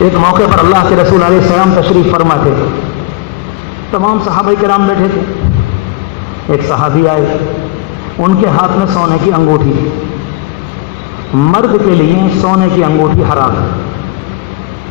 ایک موقع پر اللہ کے رسول علیہ السلام تشریف فرما تھے، تمام صحابہ کرام بیٹھے تھے، ایک صحابی آئے، ان کے ہاتھ میں سونے کی انگوٹھی تھی۔ مرد کے لیے سونے کی انگوٹھی حرام ہے،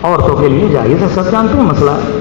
عورتوں کے لیے جائز ہے، سب جانتے ہیں مسئلہ ہے۔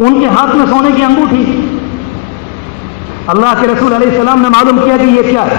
ان کے ہاتھ میں سونے کی انگوٹھی، اللہ کے رسول علیہ السلام نے معلوم کیا کہ یہ کیا ہے،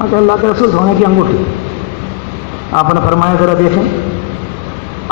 کہ اللہ کے رسول سونے کی انگوٹھی، آپ نے فرمایا ذرا دیکھیں،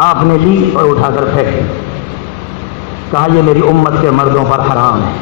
آپ نے لی اور اٹھا کر پھینک دی، کہا یہ میری امت کے مردوں پر حرام ہے،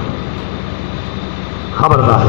خبردار۔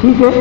ٹھیک ہے،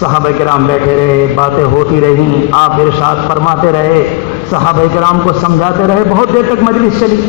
صحابہ کرام بیٹھے رہے، باتیں ہوتی رہیں، آپ ارشاد فرماتے رہے، صحابہ کرام کو سمجھاتے رہے، بہت دیر تک مجلس چلی۔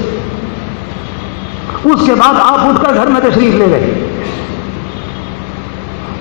اس کے بعد آپ اٹھ کر گھر میں تشریف لے گئے۔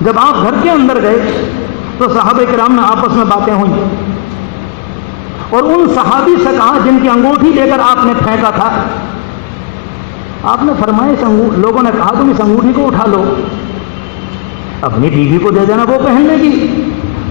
جب آپ گھر کے اندر گئے تو صحابہ کرام میں آپس میں باتیں ہوئیں، اور ان صحابی سے کہا جن کی انگوٹھی لے کر آپ نے پھینکا تھا، آپ نے فرمایا لوگوں نے کہا تم اس انگوٹھی کو اٹھا لو، اپنی بیوی کو دے دینا، وہ پہن لے گی،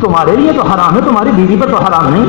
تمہارے لیے تو حرام ہے، تمہاری بیوی پر تو حرام نہیں،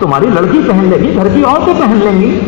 تمہاری لڑکی پہن لے گی، گھر کی عورتیں پہن لیں گی۔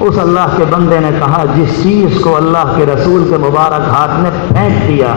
اس اللہ کے بندے نے کہا جس چیز کو اللہ کے رسول کے مبارک ہاتھ نے پھینک دیا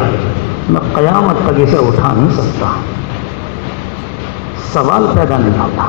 میں قیامت تک اسے اٹھا نہیں سکتا، سوال پیدا نہیں ہوتا۔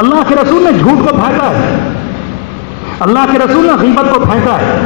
اللہ کے رسول نے جھوٹ کو پھینکا ہے، اللہ کے رسول نے غیبت کو پھینکا ہے،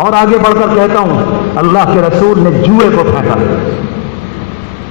اور آگے بڑھ کر کہتا ہوں اللہ کے رسول نے جوئے کو پھینکا ہے۔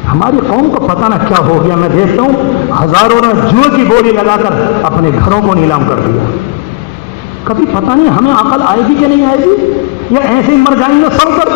ہماری قوم کو پتہ نہ کیا ہو گیا، میں دیکھتا ہوں ہزاروں نے جوئے کی بولی لگا کر اپنے گھروں کو نیلام کر دیا۔ کبھی پتہ نہیں ہمیں عقل آئے گی کہ نہیں آئے گی، یا ایسے ہی مر جائیں گے سڑ کر۔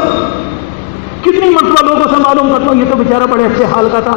کتنی مرتبہ لوگوں سے معلوم کرتا ہوں یہ تو بیچارہ بڑے اچھے حال کا تھا،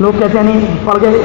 لوگ کہتے ہیں نہیں پڑ گئے،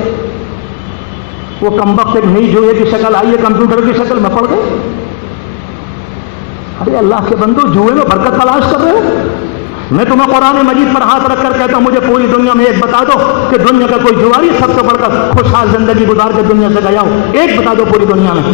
وہ کمبخت ایک نئی جوئے کی شکل آئی ہے کمپیوٹر کی شکل میں، پڑ گئے۔ ارے اللہ کے بندو، جوئے میں برکت تلاش کر رہے ہو؟ میں تمہیں قرآن مجید پر ہاتھ رکھ کر کہتا ہوں مجھے پوری دنیا میں ایک بتا دو کہ دنیا کا کوئی جواری سب سے بڑھ کر خوشحال زندگی گزار کے دنیا سے گیا ہو، ایک بتا دو پوری دنیا میں۔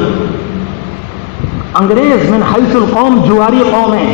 انگریز من حیث القوم جواری قوم ہے،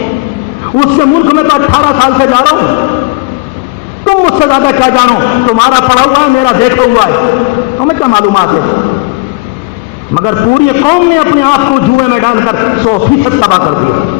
اس کے ملک میں تو 18 سال سے جا رہا ہوں، تم مجھ سے زیادہ کیا جانو، تمہارا پڑھا ہوا ہے میرا دیکھا ہوا ہے، تمہیں کیا معلومات ہے؟ مگر پوری قوم نے اپنے آپ کو جوئے میں ڈال کر 100% تباہ کر دیا۔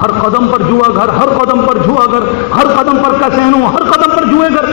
ہر قدم پر جوا گھر، ہر قدم پر جوا گھر، ہر قدم پر کسینو، ہر قدم پر جوئے گھر،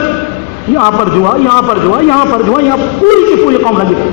یہاں پر جوا، یہاں پر جوا، یہاں پر جوا، یہاں پوری کی پوری قوم لگی،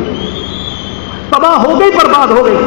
تباہ ہو گئی، برباد ہو گئی،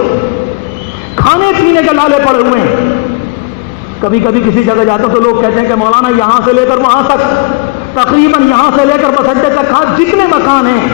کھانے پینے کے لالے پڑے ہوئے ہیں۔ کبھی کبھی کسی جگہ جاتا تو لوگ کہتے ہیں کہ مولانا یہاں سے لے کر وہاں تک، تقریباً یہاں سے لے کر بس اڈے تک جتنے مکان ہیں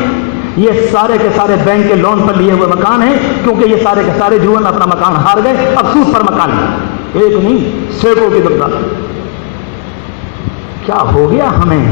یہ سارے کے سارے بینک کے لون پر لیے ہوئے مکان ہیں، کیونکہ یہ سارے کے سارے جوئے میں اپنا مکان ہار گئے، اب سود پر مکان ہے، ایک نہیں سینکڑوں کی مقدار۔ کیا ہو گیا ہمیں؟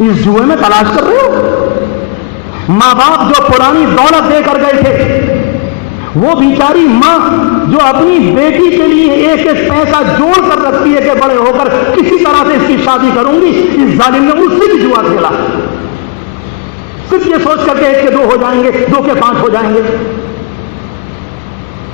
اس جوئے میں تلاش کر رہے ہو؟ ماں باپ جو پرانی دولت دے کر گئے تھے، وہ بیچاری ماں جو اپنی بیٹی کے لیے ایک ایک پیسہ جوڑ کر رکھتی ہے کہ بڑے ہو کر کسی طرح سے اس کی شادی کروں گی، اس ظالم نے اس سے بھی جوا کھیلا، صرف یہ سوچ کر کے 1 کے 2 ہو جائیں گے، 2 کے 5 ہو جائیں گے۔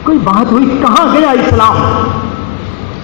کوئی بات ہوئی؟ کہاں گیا اسلام؟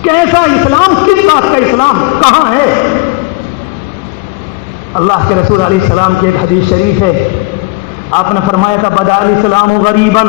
کیسا اسلام؟ کس بات کا اسلام؟ کہاں ہے؟ اللہ کے رسول علیہ السلام کی ایک حدیث شریف ہے، آپ نے فرمایا تھا بدأ الاسلام غریباً،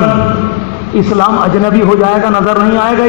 اسلام اجنبی ہو جائے گا، نظر نہیں آئے گا،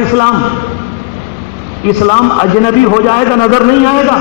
اسلام اجنبی ہو جائے گا، نظر نہیں آئے گا۔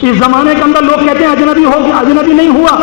اس زمانے کے اندر لوگ کہتے ہیں اجنبی ہو گیا، اجنبی نہیں ہوا،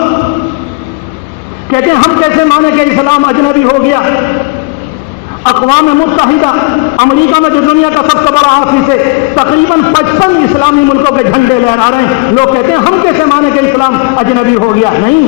کہتے ہیں ہم کیسے مانے کہ اسلام اجنبی ہو گیا؟ اقوام متحدہ امریکہ میں جو دنیا کا سب سے بڑا آفس ہے، تقریباً 55 اسلامی ملکوں کے جھنڈے لہرا رہے ہیں، لوگ کہتے ہیں ہم کیسے مانے کہ اسلام اجنبی ہو گیا؟ نہیں،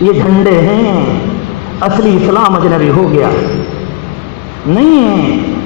یہ جھنڈے ہیں، اصلی اسلام اجنبی ہو گیا نہیں ہے۔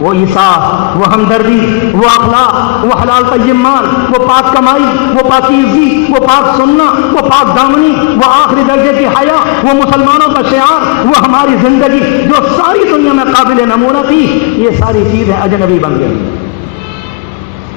وہ انصاف، وہ ہمدردی، وہ اخلاق، وہ حلال طیب مال، وہ پاک کمائی، وہ پاکیزگی، وہ پاک سننا، وہ پاک دامنی، وہ آخری درجے کی حیا، وہ مسلمانوں کا شعار، وہ ہماری زندگی جو ساری دنیا میں قابل نمونہ تھی، یہ ساری چیزیں اجنبی بن گئی۔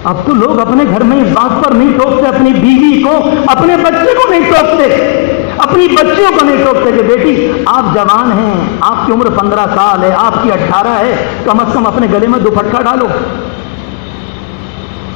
اب تو لوگ اپنے گھر میں اس بات پر نہیں ٹوکتے، اپنی بیوی کو، اپنے بچے کو نہیں ٹوکتے، اپنی بچیوں کو نہیں ٹوکتے کہ بیٹی آپ جوان ہیں، آپ کی عمر 15 سال ہے، آپ کی 18 ہے، کم از کم اپنے گلے میں دوپٹہ ڈالو۔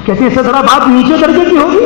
کہتے اس سے ذرا بات نیچے درجے کی ہوگی،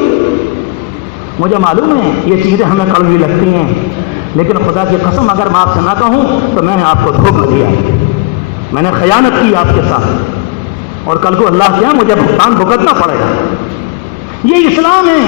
مجھے معلوم ہے یہ چیزیں ہمیں کڑوی لگتی ہیں، لیکن خدا کی قسم اگر میں آپ سے نہ کہوں تو میں نے آپ کو دھوکہ دیا، میں نے خیانت کی آپ کے ساتھ، اور کل کو اللہ کیا مجھے بھگتان بھگتنا پڑے گا۔ یہ اسلام ہے۔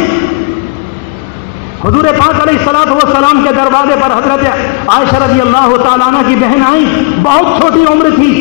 حضور پاک علیہ الصلوۃ والسلام کے دروازے پر حضرت عائشہ رضی اللہ تعالیٰ عنہ کی بہن آئی، بہت چھوٹی عمر تھی،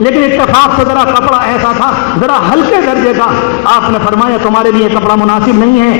لیکن اتفاق سے ذرا کپڑا ایسا تھا ذرا ہلکے درجے کا، آپ نے فرمایا تمہارے لیے کپڑا مناسب نہیں ہے۔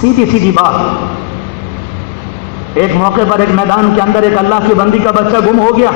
سیدھی سیدھی بات، ایک موقع پر ایک میدان کے اندر ایک اللہ کی بندی کا بچہ گم ہو گیا۔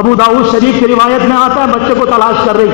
ابو داؤد شریف کی روایت میں آتا ہے بچے کو تلاش کر رہی،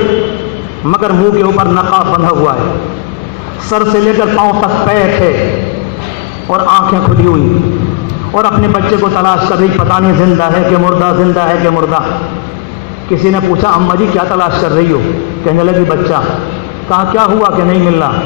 مگر منہ کے اوپر نقاب بندھا ہوا ہے، سر سے لے کر پاؤں تک پیر ہے اور آنکھیں کھلی ہوئی، اور اپنے بچے کو تلاش کر رہی، پتہ نہیں زندہ ہے کہ مردہ، زندہ ہے کہ مردہ۔ کسی نے پوچھا اماں جی کیا تلاش کر رہی ہو؟ کہنے لگی بچہ۔ کہا کیا ہوا کہ نہیں مل رہا؟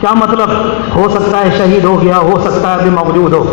کیا مطلب؟ ہو سکتا ہے شہید ہو گیا، ہو سکتا ہے ابھی موجود ہو۔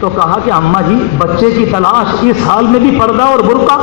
تو کہا کہ اماں جی بچے کی تلاش اس حال میں بھی پردہ اور برقع،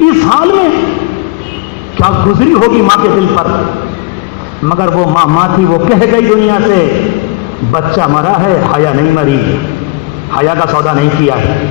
اس حال میں کیا گزری ہوگی ماں کے دل پر؟ مگر وہ ماں تھی، وہ کہہ گئی دنیا سے بچہ مرا ہے، حیا نہیں مری، حیا کا سودا نہیں کیا ہے۔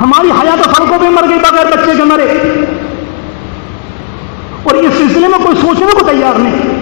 ہماری حیا تو سڑکوں پہ مر گئی بغیر بچے کے مرے، اور اس سلسلے میں کوئی سوچنے کو تیار نہیں۔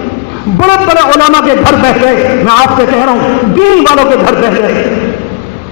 بڑے بڑے علماء کے گھر بیٹھ گئے، میں آپ سے کہہ رہا ہوں دین والوں کے گھر بیٹھ گئے،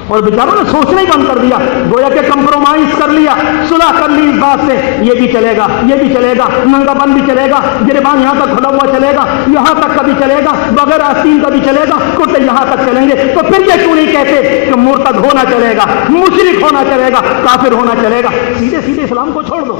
اور بیچاروں نے سوچنا ہی بند کر دیا، گویا کہ کمپرومائز کر لیا، صلح کر لی اس بات سے، یہ بھی چلے گا، یہ بھی چلے گا، ننگا بند بھی چلے گا، گریبان یہاں تک کھلا ہوا چلے گا، یہاں تک کا بھی چلے گا، بغیر آستین کا بھی چلے گا، کرتے یہاں تک چلیں گے۔ تو پھر یہ کیوں نہیں کہتے کہ مرتد ہونا چلے گا، مشرک ہونا چلے گا، کافر ہونا چلے گا؟ سیدھے سیدھے اسلام کو چھوڑ دو۔